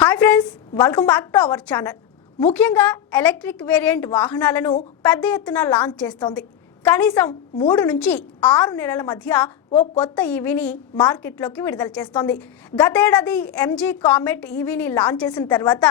Hi friends, welcome back to our channel. ముఖ్యంగా electric variant వాహనాలను పెద్ద ఎత్తున లాంచ్ చేస్తోంది. కనీసం 3 నుంచి 6 నెలల మధ్య ఓ కొత్త ఈవీని మార్కెట్లోకి విడుదల చేస్తోంది. గతేడాది ఎంజీ కామెట్ ఈవీని లాంచ్ చేసిన తర్వాత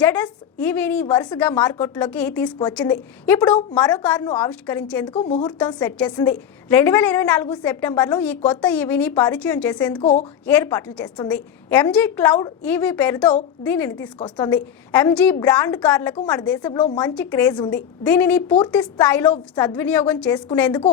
జెడెస్ ఈవీని వరుసగా మార్కెట్లోకి తీసుకువచ్చింది. ఇప్పుడు మరో కారును ఆవిష్కరించేందుకు ముహూర్తం సెట్ చేసింది. 2024 సెప్టెంబర్లో ఈ కొత్త ఈవీని పరిచయం చేసేందుకు ఏర్పాట్లు చేస్తుంది. ఎంజీ క్లౌడ్ ఈవీ పేరుతో దీనిని తీసుకొస్తుంది. ఎంజీ బ్రాండ్ కార్లకు మన దేశంలో మంచి క్రేజ్ ఉంది. దీనిని పూర్తి స్థాయిలో సద్వినియోగం చేసుకునేందుకు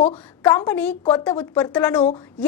కంపెనీ కొత్త ఉత్పత్తులను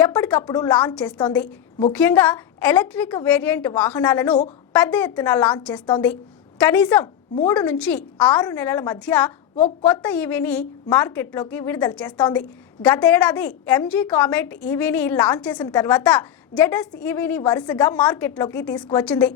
ఎప్పటికప్పుడు లాంచ్ చేస్తోంది. ముఖ్యంగా ఎలక్ట్రిక్ వేరియంట్ వాహనాలను పెద్ద ఎత్తున లాంచ్ చేస్తోంది. కనీసం 3 నుంచి 6 నెలల మధ్య ఓ కొత్త ఈవీని మార్కెట్లోకి విడుదల చేస్తోంది. గతేడాది ఎంజీ కామెట్ ఈవీని లాంచ్ చేసిన తర్వాత జెడెస్ ఈవీని వరుసగా మార్కెట్లోకి తీసుకువచ్చింది.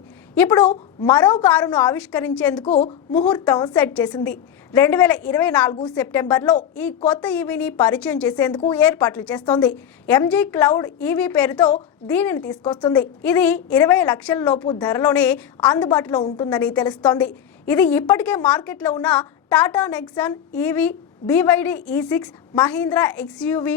ఇప్పుడు మరో కారును ఆవిష్కరించేందుకు ముహూర్తం సెట్ చేసింది. 2024 సెప్టెంబర్లో ఈ కొత్త ఈవీని పరిచయం చేసేందుకు ఏర్పాట్లు చేస్తోంది. ఎంజీ క్లౌడ్ ఈవీ పేరుతో దీనిని తీసుకొస్తుంది. ఇది 20 లక్షల లోపు ధరలోనే అందుబాటులో ఉంటుందని తెలుస్తోంది. ఇది ఇప్పటికే మార్కెట్లో ఉన్న Tata Nexon EV, BYD E6, Mahindra XUV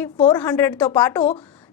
400తో పాటు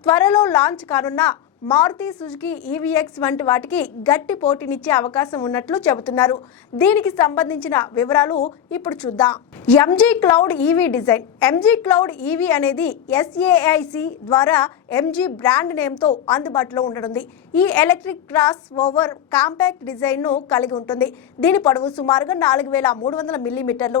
త్వరలో లాంచ్ కానున్న మారుతి సుజుకి EVX వంటి వాటికి గట్టి పోటీనిచ్చే అవకాశం ఉన్నట్లు చెబుతున్నారు. దీనికి సంబంధించిన వివరాలు ఇప్పుడు చూద్దాం. MG cloud EV design. MG cloud EV అనేది SAIC ద్వారా ఎంజీ బ్రాండ్ నేమ్తో అందుబాటులో ఉండనుంది. ఈ ఎలక్ట్రిక్ క్రాస్ ఓవర్ కాంపాక్ట్ డిజైన్ను కలిగి ఉంటుంది. దీని పొడవు సుమారుగా 4300 మిల్లీమీటర్లు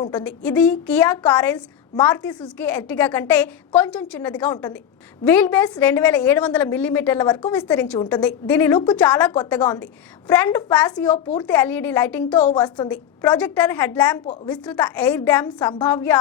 ఉంటుంది. ఇది Kia Carens, Maruti Suzuki Ertiga కంటే కొంచెం చిన్నదిగా ఉంటుంది. వీల్ బేస్ 2700 మిల్లీమీటర్ల వరకు విస్తరించి ఉంటుంది. దీని లుక్ చాలా కొత్తగా ఉంది. ఫ్రంట్ ఫ్యాసియో పూర్తి LED లైటింగ్తో వస్తుంది. ప్రొజెక్టర్, హెడ్ ల్యాంప్, విస్తృత ఎయిర్ డ్యామ్ సంభావ్య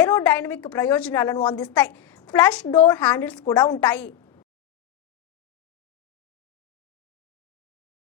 ఏరోడైనమిక్ ప్రయోజనాలను అందిస్తాయి. ఫ్లాష్ డోర్ హ్యాండిల్స్ కూడా ఉంటాయి.